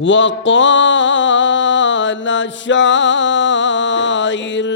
وقال شاعر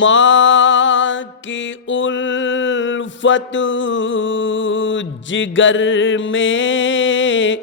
ماں کی الفت جگر میں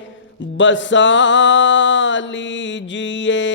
بسا لیجئے،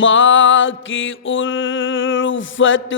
ماں کی الفت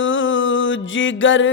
جگر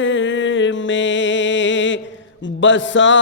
میں بسا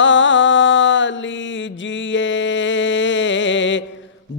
لیجئے،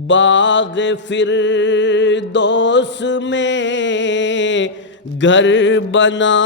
باغ فردوس میں گھر بنا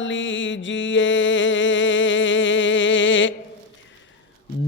لیجئے،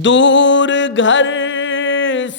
دور گھر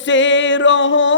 سے رہو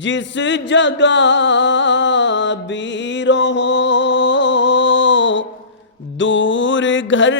جس جگہ بھی رہو، دور گھر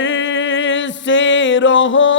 سے رہو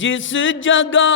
جس جگہ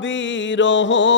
بھی رہو،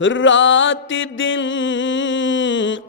رات دن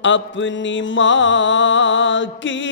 اپنی ماں کی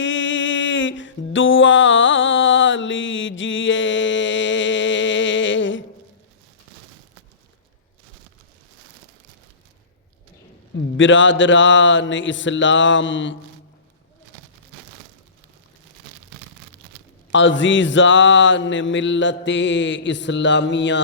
دعا لیجئے۔ برادران اسلام، عزیزان ملت اسلامیہ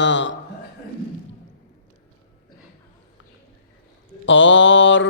اور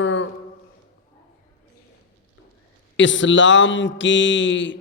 اسلام کی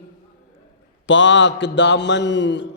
پاک دامن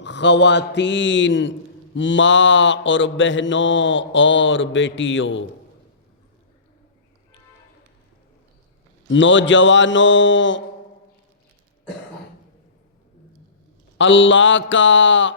خواتین، ماں اور بہنوں اور بیٹیوں، نوجوانوں، اللہ کا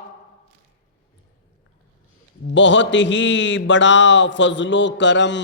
بہت ہی بڑا فضل و کرم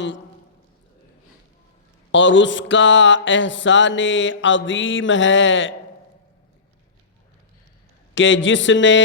اور اس کا احسان عظیم ہے کہ جس نے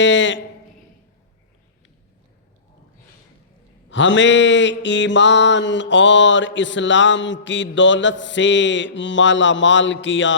ہمیں ایمان اور اسلام کی دولت سے مالا مال کیا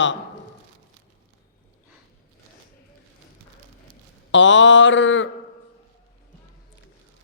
اور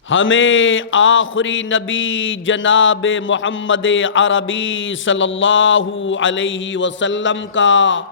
ہمیں آخری نبی جناب محمد عربی صلی اللہ علیہ وسلم کا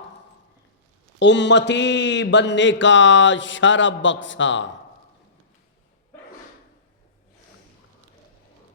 امتی بننے کا شرف بخشا۔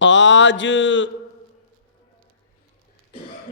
آج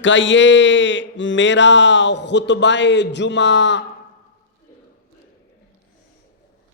کا یہ میرا خطبہ جمعہ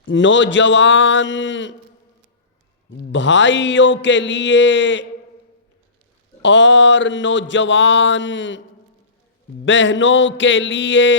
نوجوان بھائیوں کے لیے اور نوجوان بہنوں کے لیے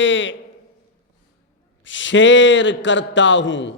شیئر کرتا ہوں،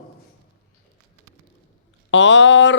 اور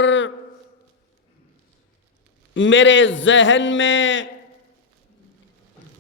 میرے ذہن میں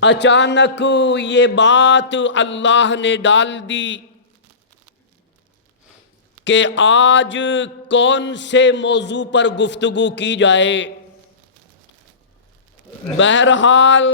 اچانک یہ بات اللہ نے ڈال دی کہ آج کون سے موضوع پر گفتگو کی جائے۔ بہرحال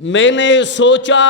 میں نے سوچا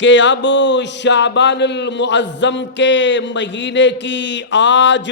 کہ اب شعبان المعظم کے مہینے کی آج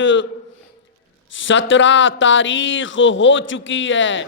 17 تاریخ ہو چکی ہے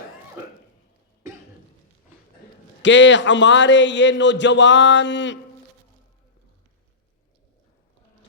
کہ ہمارے یہ نوجوان،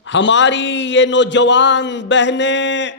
ہماری یہ نوجوان بہنیں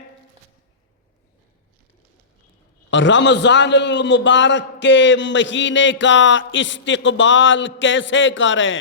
رمضان المبارک کے مہینے کا استقبال کیسے کریں،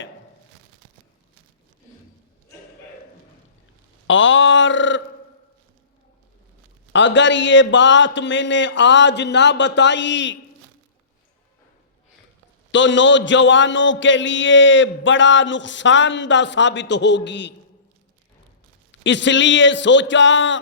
اور اگر یہ بات میں نے آج نہ بتائی تو نوجوانوں کے لیے بڑا نقصان دہ ثابت ہوگی، اس لیے سوچا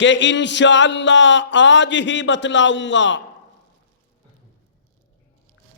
کہ انشاءاللہ آج ہی بتلاؤں گا،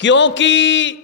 کیونکہ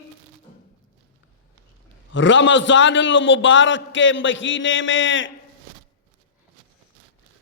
رمضان المبارک کے مہینے میں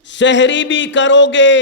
سحری بھی کرو گے،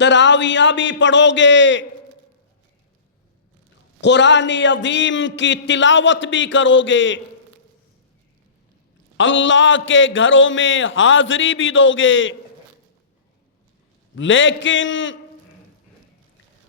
تراویاں بھی پڑھو گے، قرآن عظیم کی تلاوت بھی کرو گے، اللہ کے گھروں میں حاضری بھی دو گے، لیکن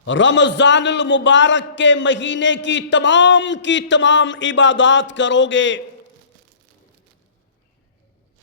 رمضان المبارک کے مہینے کی تمام عبادات کرو گے،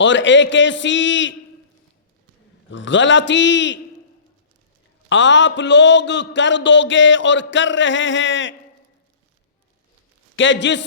اور ایک ایسی غلطی آپ لوگ کر دو گے اور کر رہے ہیں کہ جس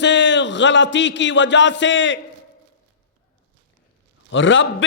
غلطی کی وجہ سے رب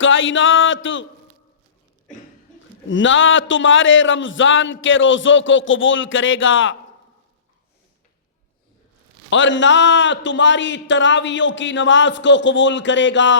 کائنات نہ تمہارے رمضان کے روزوں کو قبول کرے گا، اور نہ تمہاری تراویحوں کی نماز کو قبول کرے گا،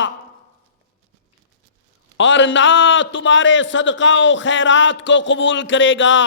اور نہ تمہارے صدقہ و خیرات کو قبول کرے گا۔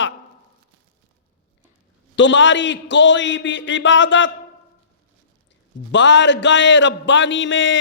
تمہاری کوئی بھی عبادت بارگاہ ربانی میں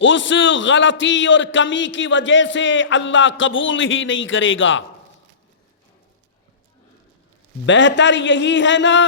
اس غلطی اور کمی کی وجہ سے اللہ قبول ہی نہیں کرے گا۔ بہتر یہی ہے نا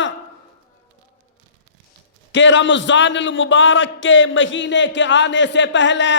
کہ رمضان المبارک کے مہینے کے آنے سے پہلے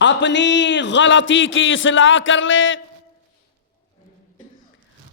اپنی غلطی کی اصلاح کر لے،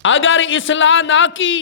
اگر اصلاح نہ کی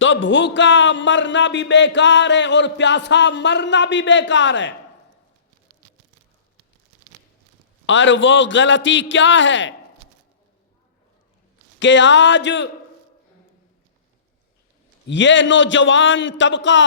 تو بھوکا مرنا بھی بیکار ہے اور پیاسا مرنا بھی بیکار ہے۔ اور وہ غلطی کیا ہے کہ آج یہ نوجوان طبقہ،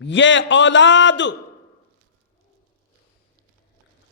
یہ اولاد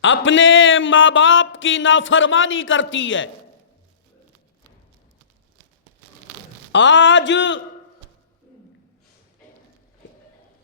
اپنے ماں باپ کی نافرمانی کرتی ہے۔ آج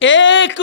ایک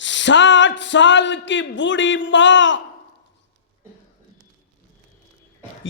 60 سال کی بوڑھی ماں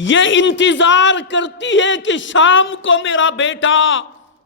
یہ انتظار کرتی ہے کہ شام کو میرا بیٹا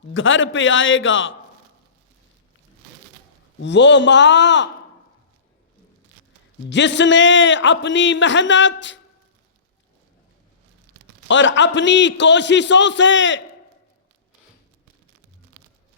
گھر پہ آئے گا۔ وہ ماں جس نے اپنی محنت اور اپنی کوششوں سے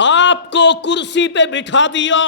آپ کو کرسی پہ بٹھا دیا،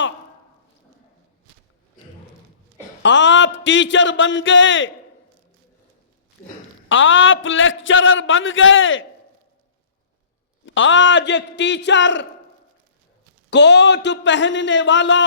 آپ ٹیچر بن گئے، آپ لیکچرر بن گئے۔ آج ایک ٹیچر کوٹ پہننے والا،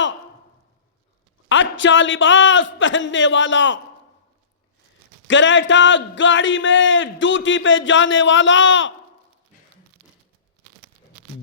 اچھا لباس پہننے والا، کریٹا گاڑی میں ڈیوٹی پہ جانے والا،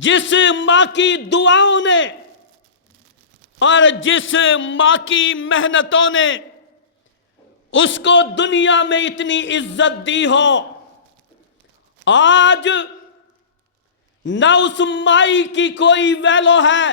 جس ماں کی دعاؤں نے اور جس ماں کی محنتوں نے اس کو دنیا میں اتنی عزت دی ہو، آج نہ اس مائی کی کوئی ویلو ہے،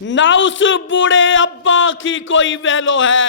نہ اس بوڑھے ابا کی کوئی ویلو ہے۔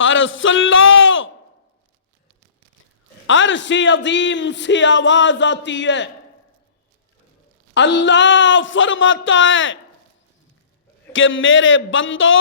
اور سن لو، عرش عظیم سے آواز آتی ہے، اللہ فرماتا ہے کہ میرے بندو،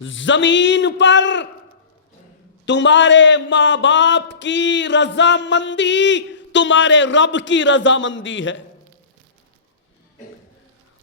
زمین پر تمہارے ماں باپ کی رضامندی تمہارے رب کی رضامندی ہے،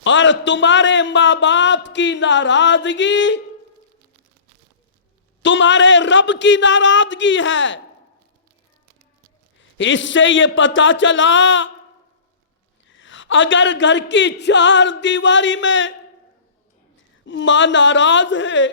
اور تمہارے ماں باپ کی ناراضگی تمہارے رب کی ناراضگی ہے۔ اس سے یہ پتا چلا، اگر گھر کی 4 دیواری میں ماں ناراض ہے،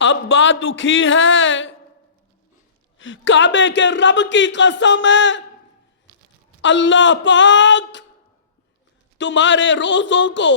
ابا دکھی ہے، کعبے کے رب کی قسم ہے، اللہ پاک تمہارے روزوں کو،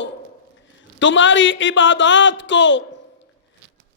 تمہاری عبادات کو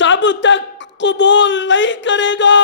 تب تک قبول نہیں کرے گا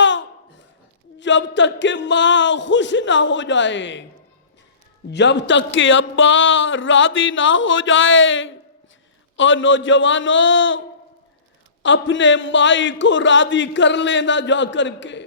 جب تک کہ ماں خوش نہ ہو جائے، جب تک کہ ابا راضی نہ ہو جائے۔ اور نوجوانوں، اپنے مائی کو راضی کر لینا، جا کر کے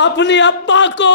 اپنے ابا کو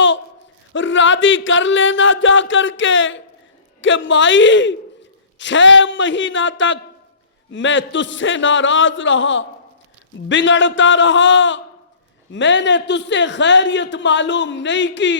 راضی کر لینا جا کر کے، کہ مائی 6 مہینہ تک میں تجھ سے ناراض رہا، بگڑتا رہا، میں نے تجھ سے خیریت معلوم نہیں کی۔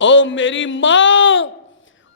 او میری ماں،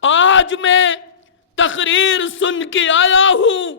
آج میں تقریر سن کے آیا ہوں،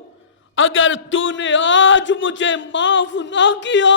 اگر تو نے آج مجھے معاف نہ کیا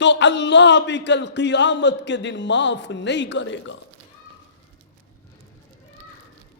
تو اللہ بھی کل قیامت کے دن معاف نہیں کرے گا۔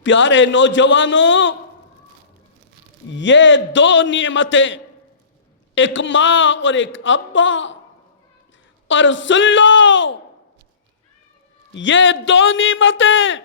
پیارے نوجوانوں، یہ دو نعمتیں، ایک ماں اور ایک ابا، اور سن لو یہ دو نعمتیں،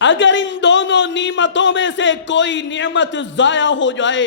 اگر ان دونوں نعمتوں میں سے کوئی نعمت ضائع ہو جائے،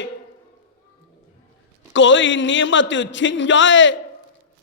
کوئی نعمت چھن جائے،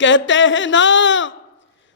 کہتے ہیں نا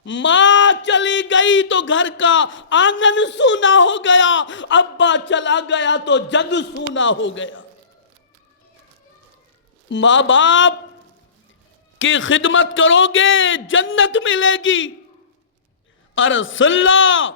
ماں چلی گئی تو گھر کا آنگن سونا ہو گیا، ابا چلا گیا تو جگ سونا ہو گیا۔ ماں باپ کی خدمت کرو گے جنت ملے گی، اور صلاح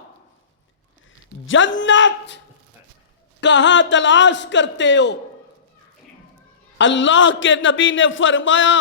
جنت کہاں تلاش کرتے ہو؟ اللہ کے نبی نے فرمایا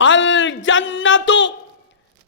الجنت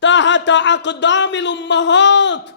تحت اقدام الامہات،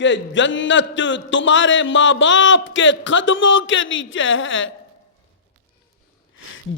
کہ جنت تمہارے ماں باپ کے قدموں کے نیچے ہے۔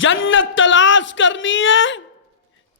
جنت تلاش کرنی ہے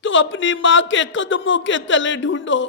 تو اپنی ماں کے قدموں کے تلے ڈھونڈو،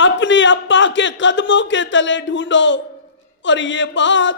اپنی ابا کے قدموں کے تلے ڈھونڈو۔ اور یہ بات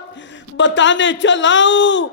بتانے چلاؤں،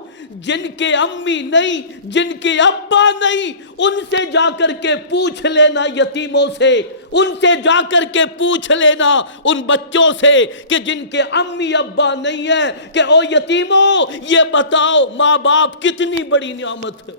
جن کے امی نہیں، جن کے ابا نہیں، ان سے جا کر کے پوچھ لینا یتیموں سے، ان سے جا کر کے پوچھ لینا ان بچوں سے کہ جن کے امی ابا نہیں ہیں، کہ او یتیموں یہ بتاؤ ماں باپ کتنی بڑی نعمت ہے۔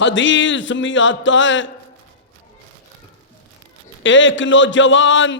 حدیث میں آتا ہے ایک نوجوان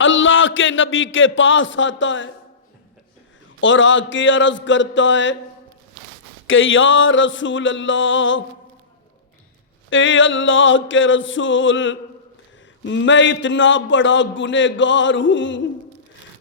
اللہ کے نبی کے پاس آتا ہے اور آ کے عرض کرتا ہے کہ یا رسول اللہ، اے اللہ کے رسول، میں اتنا بڑا گنہگار ہوں،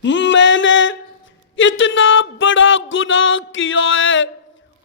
میں نے اتنا بڑا گناہ کیا ہے،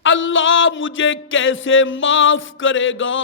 اللہ مجھے کیسے معاف کرے گا؟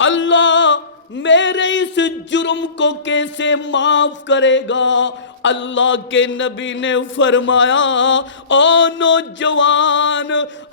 اللہ میرے اس جرم کو کیسے معاف کرے گا؟ اللہ کے نبی نے فرمایا او نوجوان،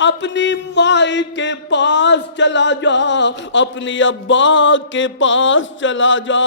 اپنی مائی کے پاس چلا جا، اپنی ابا کے پاس چلا جا،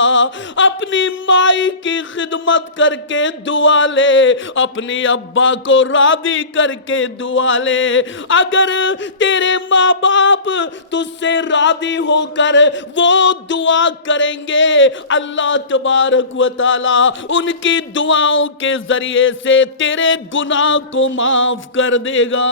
اپنی مائی کی خدمت کر کے دعا لے، اپنی ابا کو راضی کر کے دعا لے۔ اگر تیرے ماں باپ تجھ سے راضی ہو کر وہ دعا کریں گے، اللہ تبارک و تعالی ان کی دعاؤں کے ذریعے سے تیرے گناہ کو معاف کر دے گا۔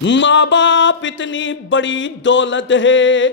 ماں باپ اتنی بڑی دولت ہے۔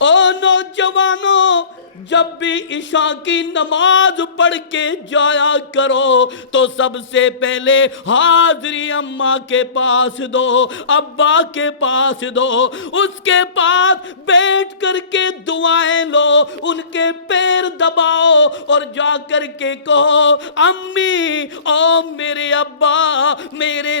او نوجوانوں، جب بھی عشاء کی نماز پڑھ کے جایا کرو تو سب سے پہلے حاضری اماں کے پاس دو، ابا کے پاس دو، اس کے پاس بیٹھ کر کے دعائیں لو، ان کے پیر دباؤ اور جا کر کے کہو امی او میرے ابا میرے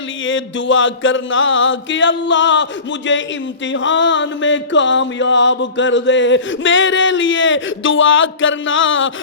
لیے دعا کرنا کہ اللہ مجھے امتحان میں کامیاب کر دے، میرے لیے دعا کرنا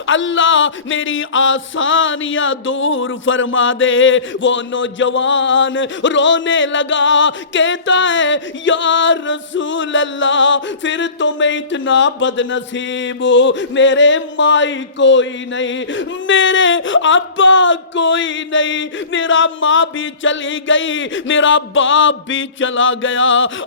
اللہ میری آسانیاں دور فرما دے۔ وہ نوجوان رونے لگا، کہتا ہے یا رسول اللہ، پھر تو میں اتنا بد نصیب ہوں، میرے مائی کوئی نہیں، میرے ابا کوئی نہیں، میرا ماں بھی چلی گئی، میرا باپ بھی چلا گیا۔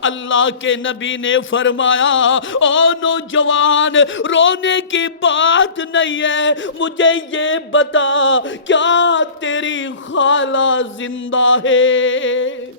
اللہ کے نبی نے فرمایا او نوجوان، رونے کی بات نہیں ہے، مجھے یہ بتا کیا تیری خالہ زندہ ہے؟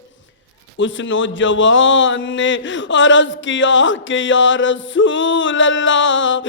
اس نوجوان نے عرض کیا کہ یا رسول اللہ،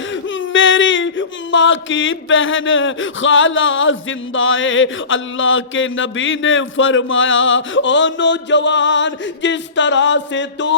میری ماں کی بہن خالہ زندہ ہے۔ اللہ کے نبی نے فرمایا او نوجوان، جس طرح سے تو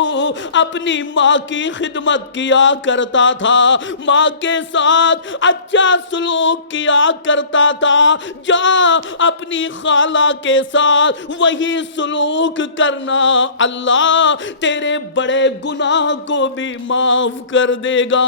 اپنی ماں کی خدمت کیا کرتا تھا، ماں کے ساتھ اچھا سلوک کیا کرتا تھا، جا اپنی خالہ کے ساتھ وہی سلوک کرنا، اللہ تیرے بڑے گناہ کو بھی معاف کر دے گا۔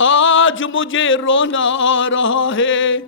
آج مجھے رونا آ رہا ہے،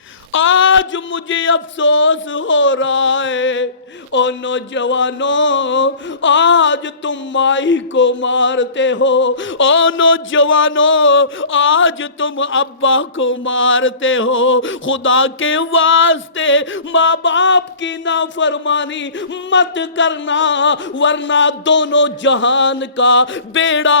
آج مجھے افسوس ہو رہا ہے۔ او نوجوانوں، آج تم مائی کو مارتے ہو، او نوجوانوں آج تم ابا کو مارتے ہو۔ خدا کے واسطے ماں باپ کی نافرمانی مت کرنا، ورنہ دونوں جہان کا بیڑا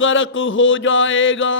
غرق ہو جائے گا۔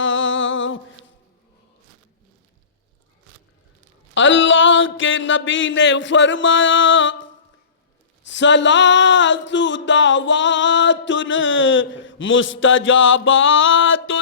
اللہ کے نبی نے فرمایا ثلاث دعوات مستجابات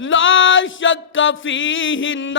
لا شک فیہن،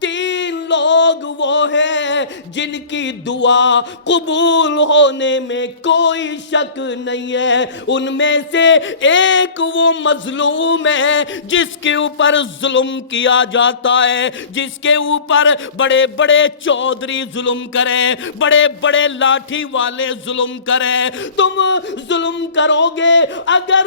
تین لوگ وہ ہیں جن کی دعا قبول ہونے میں کوئی شک نہیں ہے۔ ان میں سے ایک وہ مظلوم ہے جس کے اوپر ظلم کیا جاتا ہے، جس کے اوپر بڑے بڑے چودھری ظلم کریں، بڑے بڑے لاٹھی والے ظلم کریں۔ تم ظلم کرو گے، اگر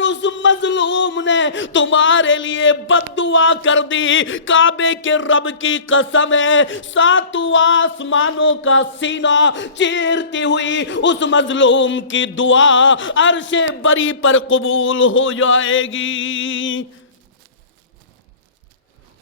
اس مظلوم نے تمہارے لیے بد دعا کر دی، کعبے کے رب کی قسم ہے ساتوں آسمانوں کا سینہ چیرتی ہوئی اس مظلوم کی دعا عرش بری پر قبول ہو جائے گی۔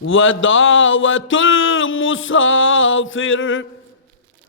ودعوت المسافر،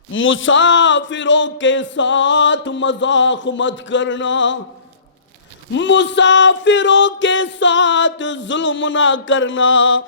مسافروں کے ساتھ مذاق مت کرنا، مسافروں کے ساتھ ظلم نہ کرنا۔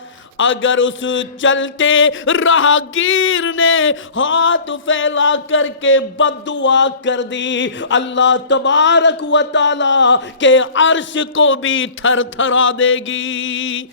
اگر اس چلتے راہگیر نے ہاتھ پھیلا کر کے بد دعا کر دی، اللہ تبارک و تعالی کے عرش کو بھی تھر تھرا دے گی۔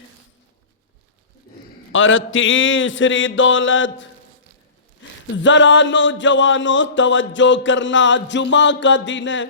اور تیسری دولت، ذرا نوجوانوں توجہ کرنا، جمعہ کا دن ہے،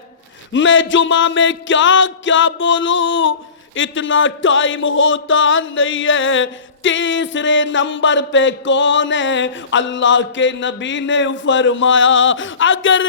میں جمعہ میں کیا کیا بولوں اتنا ٹائم ہوتا نہیں ہے۔ تیسرے نمبر پہ کون ہے؟ اللہ کے نبی نے فرمایا اگر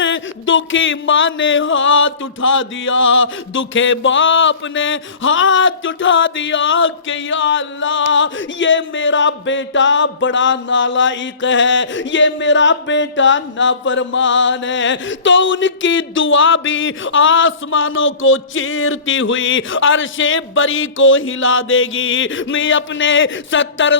دکھی ماں نے ہاتھ اٹھا دیا، دکھے باپ نے ہاتھ اٹھا دیا کہ یا اللہ یہ میرا بیٹا بڑا نالائق ہے، یہ میرا بیٹا نافرمان ہے، تو ان کی دعا بھی آسمانوں کو چیرتی ہوئی عرش بری کو ہلا دے گی۔ میں اپنے 70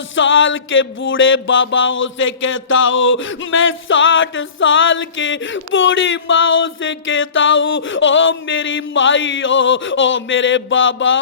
سال کے بوڑھے باباؤں سے کہتا ہوں، میں 60 سال کی بوڑھی ماؤں سے کہتا ہوں، او میری مائی او میرے بابا،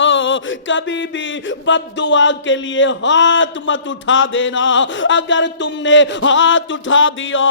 کبھی بھی بد دعا کے لیے ہاتھ مت اٹھا دینا۔ اگر تم نے ہاتھ اٹھا دیا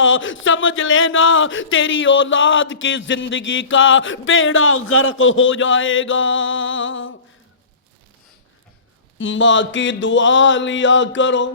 سمجھ لینا تیری اولاد کی زندگی کا بیڑا غرق ہو جائے گا۔ ماں کی دعا لیا کرو،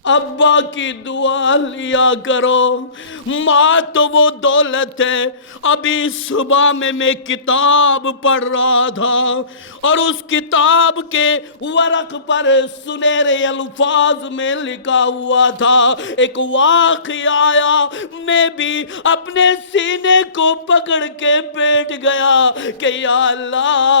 ابا کی دعا لیا کرو۔ ماں تو وہ دولت ہے۔ ابھی صبح میں کتاب پڑھ رہا تھا اور اس کتاب کے ورق پر سنہرے الفاظ میں لکھا ہوا تھا، ایک واقعہ آیا، میں بھی اپنے سینے کو پکڑ کے بیٹھ گیا کہ یا اللہ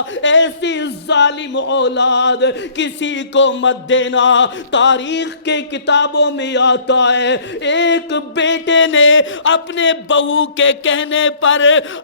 ایسی ظالم اولاد کسی کو مت دینا۔ تاریخ کے کتابوں میں آتا ہے ایک بیٹے نے اپنے بہو کے کہنے پر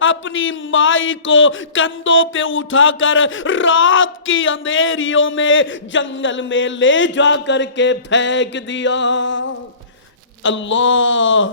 اپنی مائی کو کندھوں پہ اٹھا کر رات کی اندھیریوں میں جنگل میں لے جا کر کے پھینک دیا۔ اللہ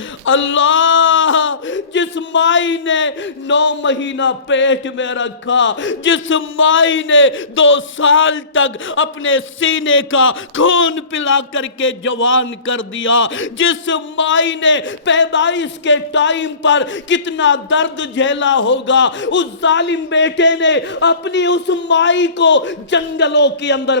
اللہ، جس مائی نے 9 مہینہ پیٹ میں رکھا، جس مائی نے 2 سال تک اپنے سینے کا خون پلا کر کے جوان کر دیا، جس مائی نے پیدائش کے ٹائم پر کتنا درد جھیلا ہوگا، اس ظالم بیٹے نے اپنی اس مائی کو جنگلوں کے اندر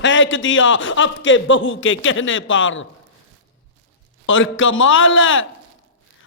پھینک دیا اب کے بہو کے کہنے پر۔ اور کمال ہے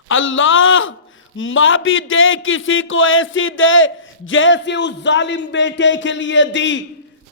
اللہ ماں بھی دے کسی کو ایسی دے جیسے اس ظالم بیٹے کے لیے دی۔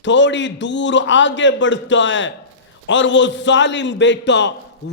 تھوڑی دور آگے بڑھتا ہے اور وہ ظالم بیٹا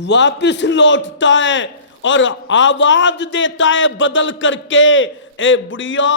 واپس لوٹتا ہے اور آواز دیتا ہے بدل کر کے، اے بڑھیا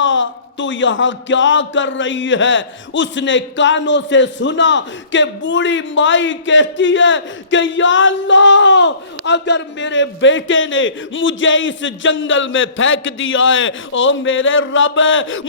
تو یہاں کیا کر رہی ہے؟ اس نے کانوں سے سنا کہ بوڑھی مائی کہتی ہے کہ یا اللہ، اگر میرے بیٹے نے مجھے اس جنگل میں پھینک دیا ہے، او میرے رب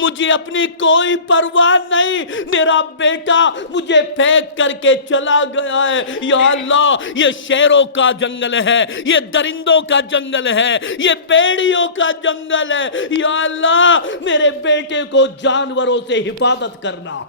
مجھے اپنی کوئی پرواہ نہیں، میرا بیٹا مجھے پھینک کر کے چلا گیا ہے، یا اللہ یہ شیروں کا جنگل ہے، یہ درندوں کا جنگل ہے، یہ بیڑیوں کا جنگل ہے، یا اللہ میرے بیٹے کو جانوروں سے حفاظت کرنا۔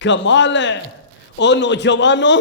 کمال ہے۔ او نوجوانوں،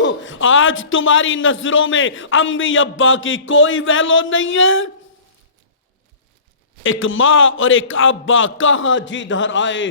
آج تمہاری نظروں میں امی ابا کی کوئی ویلو نہیں ہے؟ ایک ماں اور ایک ابا کہاں جی دھر آئے۔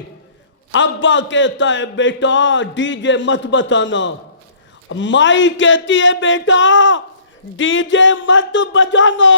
ابا کہتا ہے بیٹا ڈی جے مت بتانا، مائی کہتی ہے بیٹا ڈی جے مت بجانا،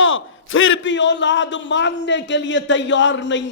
پھر بھی اولاد ماننے کے لیے تیار نہیں۔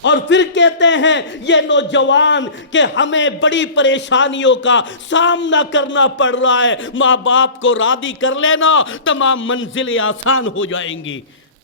اور پھر کہتے ہیں یہ نوجوان کہ ہمیں بڑی پریشانیوں کا سامنا کرنا پڑ رہا ہے، ماں باپ کو راضی کر لینا تمام منزلیں آسان ہو جائیں گی۔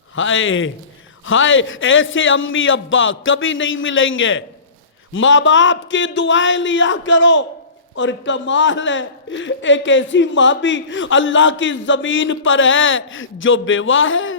ہائے ہائے، ایسے امی ابا کبھی نہیں ملیں گے۔ ماں باپ کی دعائیں لیا کرو۔ اور کمال ہے، ایک ایسی ماں بھی اللہ کی زمین پر ہے جو بیوہ ہے۔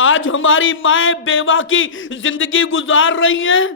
آج ہماری مائیں بیوہ کی زندگی گزار رہی ہیں،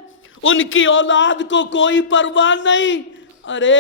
ان کی اولاد کو کوئی پرواہ نہیں۔ ارے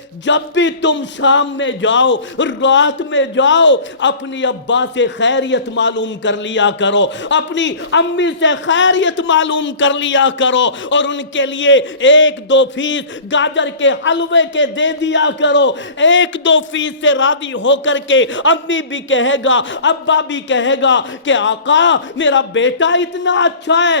جب بھی تم شام میں جاؤ، رات میں جاؤ، اپنی ابا سے خیریت معلوم کر لیا کرو، اپنی امی سے خیریت معلوم کر لیا کرو، اور ان کے لیے 1-2 پیس گاجر کے حلوے کے دے دیا کرو۔ 1-2 پیس سے راضی ہو کر کے امی بھی کہے گا، ابا بھی کہے گا کہ آقا میرا بیٹا اتنا اچھا ہے۔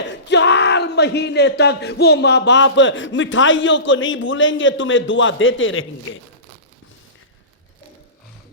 4 مہینے تک وہ ماں باپ مٹھائیوں کو نہیں بھولیں گے، تمہیں دعا دیتے رہیں گے۔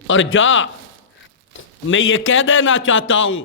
اور میں یہ کہہ دینا چاہتا ہوں،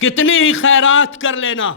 کتنی ہی خیرات کر لینا،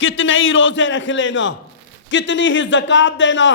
کتنے ہی روزے رکھ لینا، کتنی ہی زکوٰۃ دینا،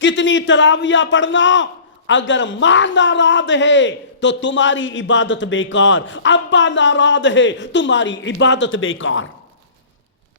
کتنی تراویح پڑھنا، اگر ماں ناراض ہے تو تمہاری عبادت بیکار، ابا ناراض ہے تمہاری عبادت بیکار۔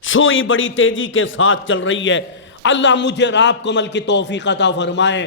سوئی بڑی تیزی کے ساتھ چل رہی ہے، اللہ مجھے اور آپ کو عمل کی توفیق عطا فرمائے۔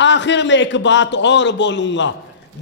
آخر میں ایک بات اور بولوں گا،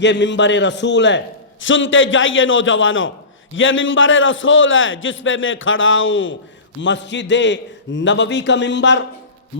یہ منبر رسول ہے، سنتے جائیے نوجوانوں، یہ منبر رسول ہے جس پہ میں کھڑا ہوں، مسجد نبوی کا منبر،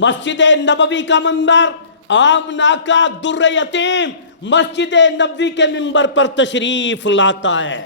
مسجد نبوی کا منبر، آمنہ کا در یتیم مسجد نبوی کے منبر پر تشریف لاتا ہے۔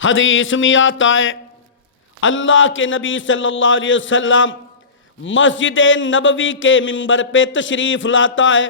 حدیث میں آتا ہے اللہ کے نبی صلی اللہ علیہ وسلم مسجد نبوی کے منبر پہ تشریف لاتا ہے،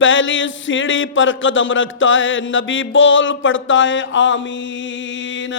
پہلی سیڑھی پر قدم رکھتا ہے، نبی بول پڑتا ہے آمین۔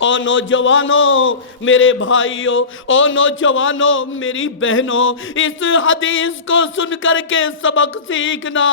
او نوجوانوں میرے بھائیوں، او نوجوانوں میری بہنوں، اس حدیث کو سن کر کے سبق سیکھنا۔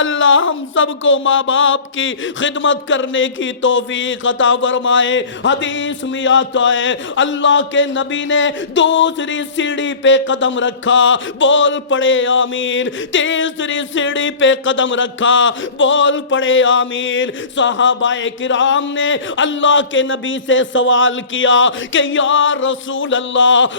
اللہ ہم سب کو ماں باپ کی خدمت کرنے کی توفیق عطا فرمائے۔ حدیث میں آتا ہے اللہ کے نبی نے دوسری سیڑھی پہ قدم رکھا، بول پڑے آمین، تیسری سیڑھی پہ قدم رکھا، بول پڑے آمین۔ صحابہ کرام نے اللہ کے نبی سے سوال کیا کہ یا رسول اللہ،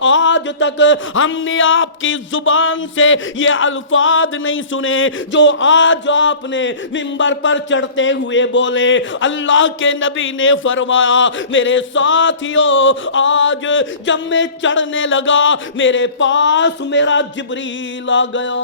آج تک ہم نے آپ کی زبان سے یہ الفاظ نہیں سنے جو آج آپ نے منبر پر چڑھتے ہوئے بولے۔ اللہ کے نبی نے فرمایا میرے ساتھیوں، آج جب میں چڑھنے لگا میرے پاس میرا جبریل آ گیا،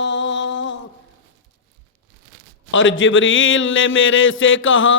اور جبریل نے میرے سے کہا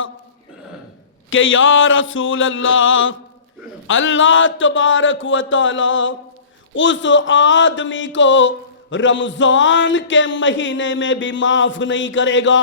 کہ یا رسول اللہ، اللہ تبارک و تعالی اس آدمی کو رمضان کے مہینے میں بھی معاف نہیں کرے گا،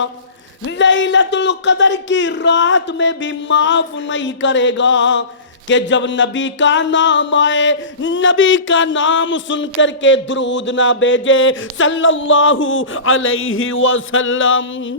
لیلۃ القدر کی رات میں بھی معاف نہیں کرے گا، کہ جب نبی کا نام آئے، نبی کا نام سن کر کے درود نہ بھیجے صلی اللہ علیہ وسلم۔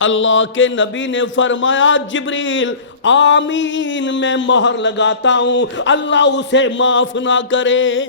اللہ کے نبی نے فرمایا جبریل آمین، میں مہر لگاتا ہوں اللہ اسے معاف نہ کرے۔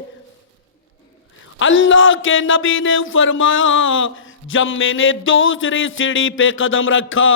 اللہ کے نبی نے فرمایا جب میں نے دوسری سیڑھی پہ قدم رکھا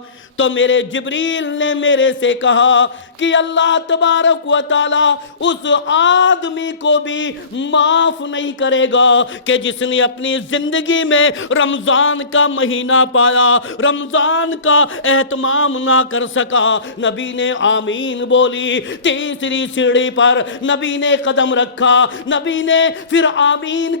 تو میرے جبریل نے میرے سے کہا کہ اللہ تبارک و تعالی اس آدمی کو بھی معاف نہیں کرے گا کہ جس نے اپنی زندگی میں رمضان کا مہینہ پایا، رمضان کا اہتمام نہ کر سکا۔ نبی نے آمین بولی، تیسری سیڑھی پر نبی نے قدم رکھا، نبی نے پھر آمین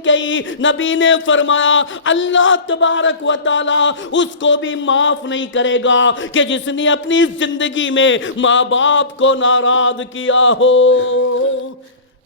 کہی، نبی نے فرمایا اللہ تبارک و تعالی اس کو بھی معاف نہیں کرے گا کہ جس نے اپنی زندگی میں ماں باپ کو ناراض کیا ہو۔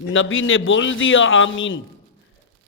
نبی نے بول دیا آمین،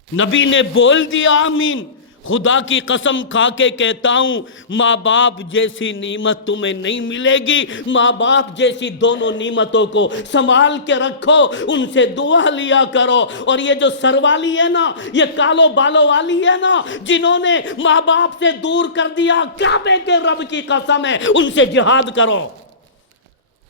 نبی نے بول دیا آمین۔ خدا کی قسم کھا کے کہتا ہوں، ماں باپ جیسی نعمت تمہیں نہیں ملے گی۔ ماں باپ جیسی دونوں نعمتوں کو سنبھال کے رکھو، ان سے دعا لیا کرو۔ اور یہ جو سر والی ہے نا، یہ کالو بالوں والی ہے نا، جنہوں نے ماں باپ سے دور کر دیا، کعبے کے رب کی قسم ہے ان سے جہاد کرو۔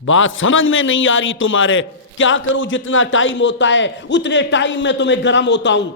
بات سمجھ میں نہیں آ رہی تمہارے؟ کیا کروں، جتنا ٹائم ہوتا ہے اتنے ٹائم میں تمہیں گرم ہوتا ہوں،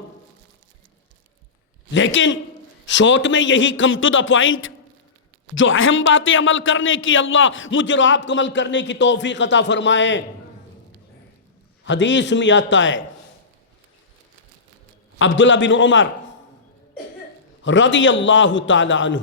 لیکن شارٹ میں یہی کم ٹو دا پوائنٹ، جو اہم باتیں عمل کرنے کی اللہ مجھے اور آپ کو عمل کرنے کی توفیق عطا فرمائے۔ حدیث میں آتا ہے عبداللہ بن عمر رضی اللہ تعالی عنہ،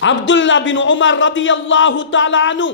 عبداللہ بن عمر رضی اللہ تعالی عنہ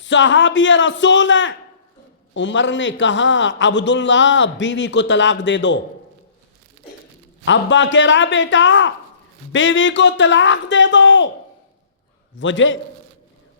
صحابی رسول ہیں۔ عمر نے کہا عبداللہ بیوی کو طلاق دے دو۔ ابا کہہ رہا بیٹا بیوی کو طلاق دے دو۔ وجہ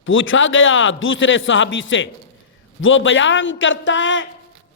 پوچھا گیا دوسرے صحابی سے، وہ بیان کرتا ہے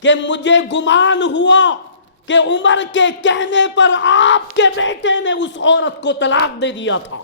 کہ مجھے گمان ہوا کہ عمر کے کہنے پر آپ کے بیٹے نے اس عورت کو طلاق دے دیا تھا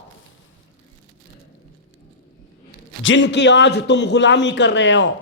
جن کی آج تم غلامی کر رہے ہو۔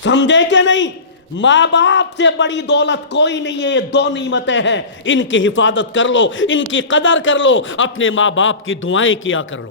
سمجھے کہ نہیں؟ ماں باپ سے بڑی دولت کوئی نہیں ہے، یہ دو نعمتیں ہیں، ان کی حفاظت کر لو، ان کی قدر کر لو، اپنے ماں باپ کی دعائیں کیا کر لو۔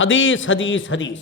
حدیث حدیث حدیث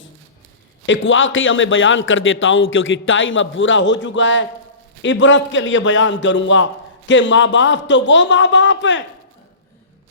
ایک واقعہ میں بیان کر دیتا ہوں کیونکہ ٹائم اب پورا ہو چکا ہے، عبرت کے لیے بیان کروں گا کہ ماں باپ تو وہ ماں باپ ہیں۔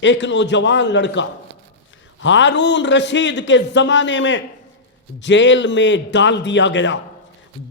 ایک نوجوان لڑکا ہارون رشید کے زمانے میں جیل میں ڈال دیا گیا،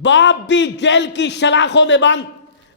باپ بھی جیل کی سلاخوں میں بند،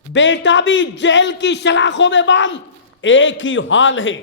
بیٹا بھی جیل کی سلاخوں میں بند، ایک ہی حال ہے،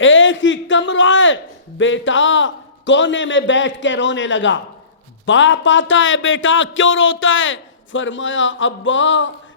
ایک ہی کمرہ ہے۔ بیٹا کونے میں بیٹھ کے رونے لگا، باپ آتا ہے، بیٹا کیوں روتا ہے؟ فرمایا ابا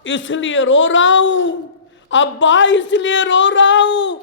اس لیے رو رہا ہوں، ابا اس لیے رو رہا ہوں،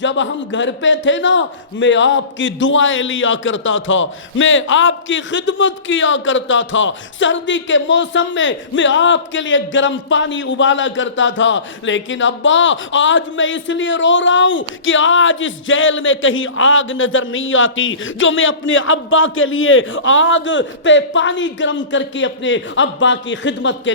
جب ہم گھر پہ تھے نا میں آپ کی دعائیں لیا کرتا تھا، میں آپ کی خدمت کیا کرتا تھا، سردی کے موسم میں میں آپ کے لیے گرم پانی ابالا کرتا تھا، لیکن ابا آج میں اس لیے رو رہا ہوں کہ آج اس جیل میں کہیں آگ نظر نہیں آتی جو میں اپنے ابا کے لیے آگ پہ پانی گرم کر کے اپنے ابا کی خدمت کے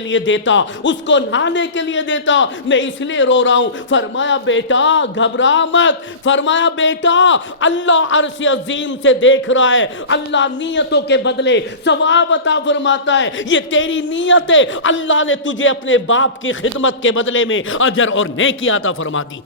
لیے دیتا، اس کو نہانے کے لیے دیتا، میں اس لیے رو رہا ہوں۔ فرمایا بیٹا گھبرا مت، فرمایا بیٹا اللہ عرش عظیم سے دیکھ رہا ہے، اللہ نیتوں کے بدلے ثواب عطا فرماتا ہے، یہ تیری نیت ہے، اللہ نے تجھے اپنے باپ کی خدمت کے بدلے میں اجر اور نیکی عطا فرما دی۔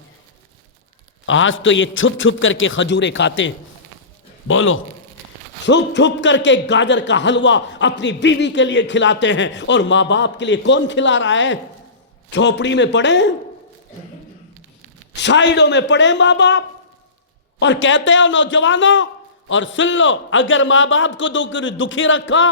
آج تو یہ چھپ چھپ کر کے کھجوریں کھاتے ہیں، بولو چھپ چھپ کر کے گاجر کا حلوہ اپنی بیوی کے لیے کھلاتے ہیں، اور ماں باپ کے لیے کون کھلا رہا ہے؟ جھوپڑی میں پڑے سائیڈوں میں پڑے ماں باپ، اور کہتے ہو نوجوانوں، اور سن لو اگر ماں باپ کو دکھی رکھا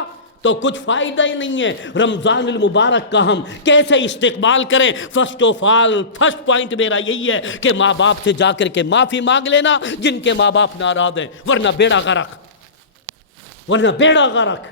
تو کچھ فائدہ ہی نہیں ہے۔ رمضان المبارک کا ہم کیسے استقبال کریں؟ فرسٹ پوائنٹ میرا یہی ہے کہ ماں باپ سے جا کر کے معافی مانگ لینا جن کے ماں باپ ناراض ہیں، ورنہ بیڑا غرق، ورنہ بیڑا غرق۔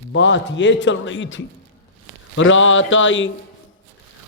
بات یہ چل رہی تھی، رات آئی،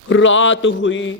رات ہوئی،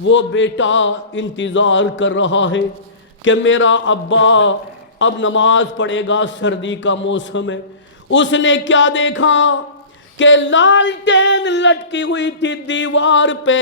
وہ بیٹا انتظار کر رہا ہے کہ میرا ابا اب نماز پڑھے گا، سردی کا موسم ہے۔ اس نے کیا دیکھا کہ لالٹین لٹکی ہوئی تھی دیوار پہ،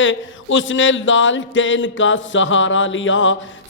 اس نے لالٹین کا سہارا لیا،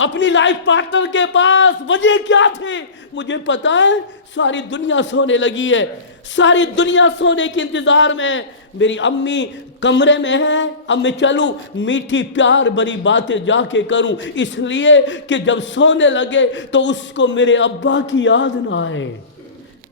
اپنی لائف پارٹنر کے پاس وجہ کیا تھے مجھے پتا ہے، ساری دنیا سونے لگی ہے، ساری دنیا سونے کے انتظار میں، میری امی کمرے میں ہے، اب میں چلوں میٹھی پیار بڑی باتیں جا کے کروں، اس لیے کہ جب سونے لگے تو اس کو میرے ابا کی یاد نہ آئے،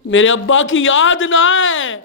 میرے ابا کی یاد نہ آئے،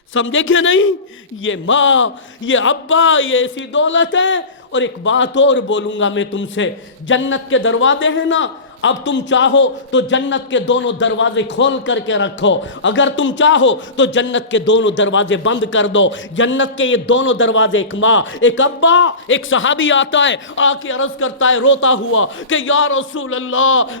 سمجھے کہ نہیں؟ یہ ماں، یہ ابا، یہ ایسی دولت ہے۔ اور ایک بات اور بولوں گا میں تم سے، جنت کے دروازے ہیں نا، اب تم چاہو تو جنت کے دونوں دروازے کھول کر کے رکھو، اگر تم چاہو تو جنت کے دونوں دروازے بند کر دو۔ جنت کے یہ دونوں دروازے، ایک ماں، ایک ابا۔ ایک صحابی آتا ہے، آ کے عرض کرتا ہے روتا ہوا کہ یا رسول اللہ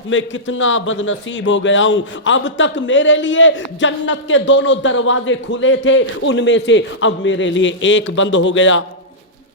میں کتنا بد نصیب ہو گیا ہوں، اب تک میرے لیے جنت کے دونوں دروازے کھلے تھے، ان میں سے اب میرے لیے ایک بند ہو گیا،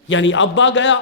یعنی ابا گیا،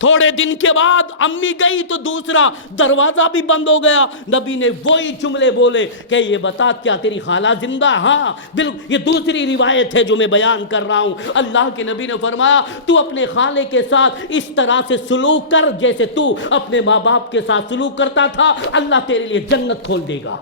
تھوڑے دن کے بعد امی گئی تو دوسرا دروازہ بھی بند ہو گیا۔ نبی نے وہی جملے بولے کہ یہ بتا کیا تیری خالہ زندہ؟ ہاں بالکل، یہ دوسری روایت ہے جو میں بیان کر رہا ہوں۔ اللہ کے نبی نے فرمایا تو اپنے خالے کے ساتھ اس طرح سے سلوک کر جیسے تو اپنے ماں باپ کے ساتھ سلوک کرتا تھا، اللہ تیرے لیے جنت کھول دے گا۔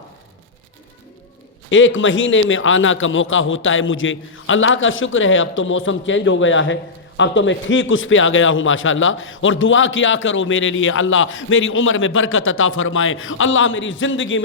ایک مہینے میں آنا کا موقع ہوتا ہے مجھے، اللہ کا شکر ہے اب تو موسم چینج ہو گیا ہے، اب تو میں ٹھیک اس پہ آ گیا ہوں ماشاءاللہ۔ اور دعا کیا کرو میرے لیے، اللہ میری عمر میں برکت عطا فرمائے، اللہ میری زندگی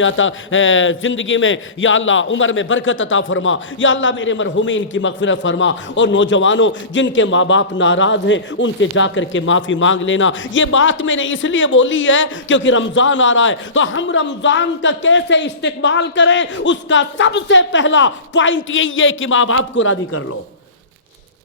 میں یا اللہ عمر میں برکت عطا فرما، یا اللہ میرے مرحومین کی مغفرت فرما۔ اور نوجوانوں جن کے ماں باپ ناراض ہیں ان سے جا کر کے معافی مانگ لینا۔ یہ بات میں نے اس لیے بولی ہے کیونکہ رمضان آ رہا ہے، تو ہم رمضان کا کیسے استقبال کریں، اس کا سب سے پہلا پوائنٹ یہی ہے کہ ماں باپ کو راضی کر لو،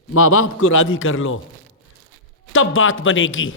ماں باپ کو راضی کر لو، تب بات بنے گی،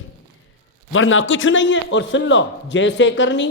ورنہ کچھ نہیں ہے۔ اور سن لو، جیسے کرنی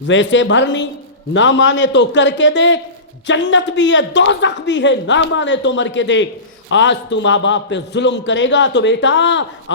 ویسے بھرنی، نہ مانے تو کر کے دیکھ، جنت بھی ہے دوزخ بھی ہے، نہ مانے تو مر کے دیکھ۔ آج تو ماں باپ پہ ظلم کرے گا تو بیٹا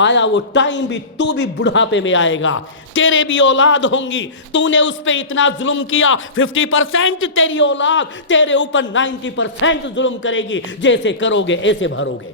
آیا وہ ٹائم بھی تو بھی بڑھاپے میں آئے گا، تیرے بھی اولاد ہوں گی، تو نے اس پہ اتنا ظلم کیا، 50% تیری اولاد تیرے اوپر 90% ظلم کرے گی، جیسے کرو گے ایسے بھرو گے۔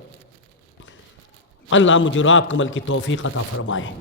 اللہ مجھے اور آپ کو عمل کی توفیق عطا فرمائے،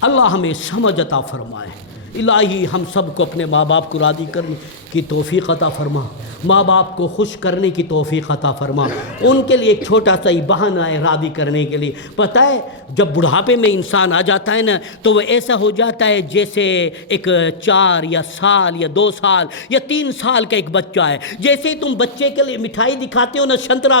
اللہ ہمیں سمجھ عطا فرمائے۔ الہی ہم سب کو اپنے ماں باپ کو راضی کرنے کی توفیق عطا فرما، ماں باپ کو خوش کرنے کی توفیق عطا فرما، ان کے لیے ایک چھوٹا سا ہی بہانہ ہے راضی کرنے کے لیے۔ پتہ ہے جب بڑھاپے میں انسان آ جاتا ہے نا تو وہ ایسا ہو جاتا ہے جیسے ایک 4 یا سال یا 2 سال یا 3 سال کا ایک بچہ ہے، جیسے ہی تم بچے کے لیے مٹھائی دکھاتے ہو نا سنترا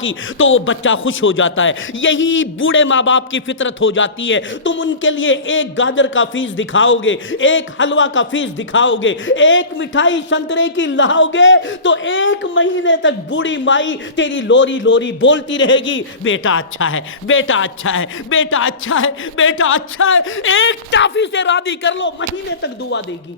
کی تو وہ بچہ خوش ہو جاتا ہے، یہی بوڑھے ماں باپ کی فطرت ہو جاتی ہے۔ تم ان کے لیے ایک گاجر کا پیس دکھاؤ گے، ایک حلوہ کا پیس دکھاؤ گے، ایک مٹھائی سنترے کی لاؤ گے تو ایک مہینے تک بوڑھی مائی تیری لوری لوری بولتی رہے گی، بیٹا اچھا ہے، بیٹا اچھا ہے، بیٹا اچھا ہے، بیٹا اچھا ہے۔ ایک ٹافی سے راضی کر لو، مہینے تک دعا دے گی۔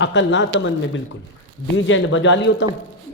عقل نہ تمن میں بالکل ڈی جے نے بجا لی ہوتا ہوں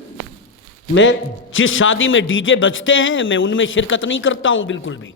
میں، جس شادی میں ڈی جے بجتے ہیں میں ان میں شرکت نہیں کرتا ہوں بالکل بھی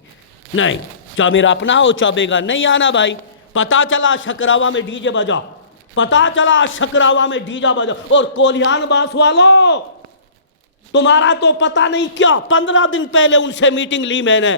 نہیں، چاہے میرا اپنا ہو چاہے بیگا، نہیں آنا بھائی۔ پتا چلا شکراوا میں ڈی جے بجا، پتا چلا شکراوا میں ڈی جے بجا، اور کولیان باس والو تمہارا تو پتہ نہیں کیا، 15 دن پہلے ان سے میٹنگ لی میں نے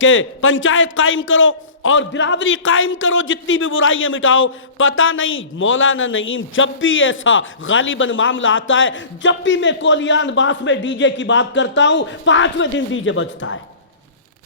کہ پنچایت قائم کرو اور برادری قائم کرو، جتنی بھی برائیاں مٹاؤ۔ پتہ نہیں مولانا نعیم جب بھی ایسا غالباً معاملہ آتا ہے، جب بھی میں کولیان باس میں ڈی جے کی بات کرتا ہوں 5ویں دن ڈی جے بجتا ہے۔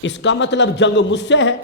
اس کا مطلب جنگ مجھ سے ہے،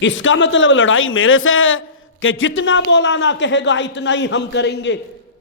اس کا مطلب لڑائی میرے سے ہے کہ جتنا مولانا کہے گا اتنا ہی ہم کریں گے۔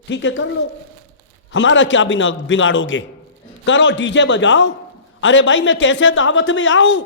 ٹھیک ہے کر لو، ہمارا کیا بگاڑو گے، کرو ڈی جے بجاؤ۔ ارے بھائی میں کیسے دعوت میں آؤں؟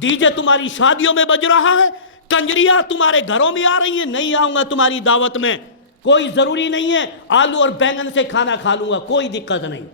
ڈی جے تمہاری شادیوں میں بج رہا ہے، کنجریاں تمہارے گھروں میں آ رہی ہیں، نہیں آؤں گا تمہاری دعوت میں، کوئی ضروری نہیں ہے، آلو اور بینگن سے کھانا کھا لوں گا، کوئی دقت نہیں۔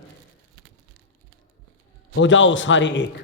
ہو جاؤ سارے ایک،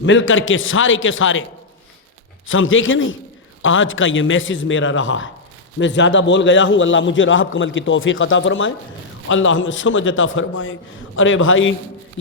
مل کر کے سارے کے سارے، سمجھے کہ نہیں؟ آج کا یہ میسیج میرا رہا ہے، میں زیادہ بول گیا ہوں، اللہ مجھے راہ عمل کی توفیق عطا فرمائے، اللہ ہمیں سمجھ عطا فرمائے۔ ارے بھائی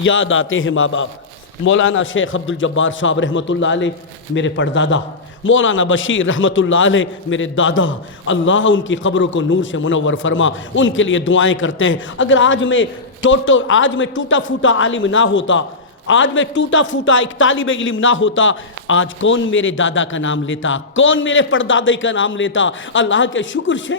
یاد آتے ہیں ماں باپ، مولانا شیخ عبد الجبار صاحب رحمۃ اللہ علیہ میرے پردادا، مولانا بشیر رحمۃ اللہ علیہ میرے دادا، اللہ ان کی قبروں کو نور سے منور فرما، ان کے لیے دعائیں کرتے ہیں۔ اگر آج میں ٹوٹا پھوٹا عالم نہ ہوتا، آج میں ٹوٹا پھوٹا ایک طالب علم نہ ہوتا، آج کون میرے دادا کا نام لیتا، کون میرے پردادے کا نام لیتا۔ اللہ کے شکر سے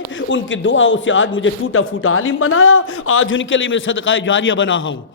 ان کی دعاؤں سے آج مجھے ٹوٹا پھوٹا عالم بنایا، آج ان کے لیے میں صدقہ جاریہ بنا ہوں۔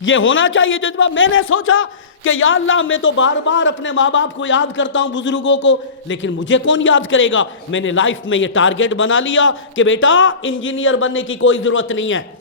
یہ ہونا چاہیے جذبہ۔ میں نے سوچا کہ یا اللہ میں تو بار بار اپنے ماں باپ کو یاد کرتا ہوں، بزرگوں کو، لیکن مجھے کون یاد کرے گا؟ میں نے لائف میں یہ ٹارگٹ بنا لیا کہ بیٹا انجینئر بننے کی کوئی ضرورت نہیں ہے،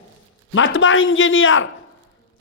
مت بن انجینئر،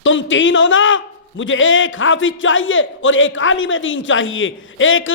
تم تین ہو نا، مجھے ایک حافظ چاہیے اور ایک عالم دین چاہیے، ایک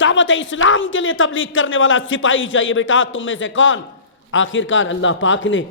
دعوت اسلام کے لیے تبلیغ کرنے والا سپاہی چاہیے، بیٹا تم میں سے کون؟ آخرکار اللہ پاک نے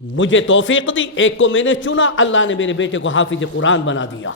مجھے توفیق دی، ایک کو میں نے چنا، اللہ نے میرے بیٹے کو حافظ قرآن بنا دیا۔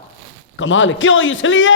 کمال کیوں؟ اس لیے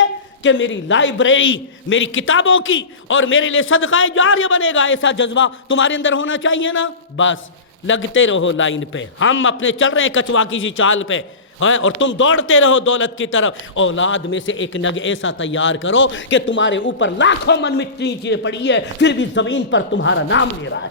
کہ میری لائبریری میری کتابوں کی اور میرے لیے صدقہ جاریہ بنے گا۔ ایسا جذبہ تمہارے اندر ہونا چاہیے نا۔ بس لگتے رہو لائن پہ، ہم اپنے چل رہے ہیں کچوا کی سی چال پہ، اور تم دوڑتے رہو دولت کی طرف۔ اولاد میں سے ایک نگ ایسا تیار کرو کہ تمہارے اوپر لاکھوں من مٹی نیچے پڑی ہے، پھر بھی زمین پر تمہارا نام لے رہا ہے۔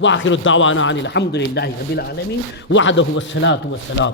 وآخر الدعوانا ان الحمد للہ رب العالمین وحدہ والصلاة والسلام۔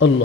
اللہ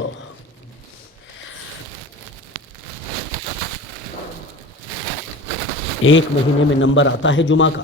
ایک مہینے میں نمبر آتا ہے جمعہ کا۔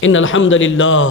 ان الحمد للہ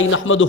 نحمدہ